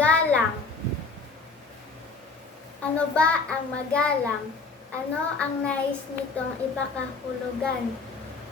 Magalang. Ano ba ang magalang? Ano ang nais nitong ipakahulugan?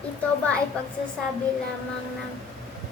Ito ba ay pagsasabi lamang ng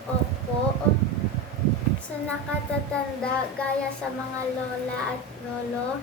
opo sa nakatatanda gaya sa mga lola at lolo?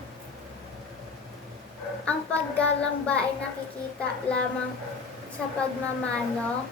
Ang paggalang ba ay nakikita lamang sa pagmamano?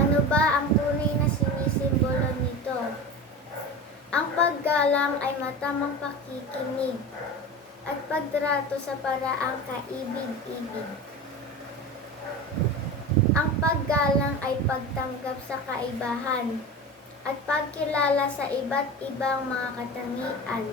Ano ba ang tunay na sinisimbolo nito? Ang paggalang ay matamang pakikinig at pagtrato sa paraang kaibig-ibig. Ang paggalang ay pagtanggap sa kaibahan at pagkilala sa iba't ibang mga katangian.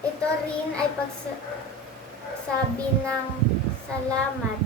Ito rin ay pagsasabi ng salamat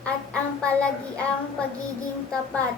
at ang palagiang pagiging tapat.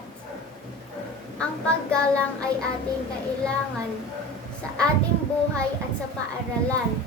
Ang paggalang ay ating kailangan sa ating buhay at sa paaralan.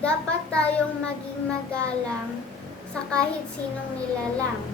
Dapat tayong maging magalang sa kahit sinong nilalang.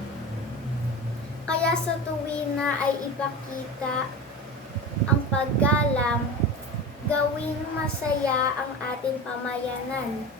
Kaya sa tuwin na ay ipakita ang paggalang, gawing masaya ang ating pamayanan.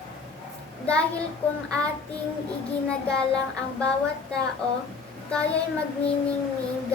Dahil kung ating iginagalang ang bawat tao, tayo'y magniningning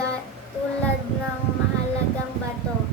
tulad ng mahalagang bato.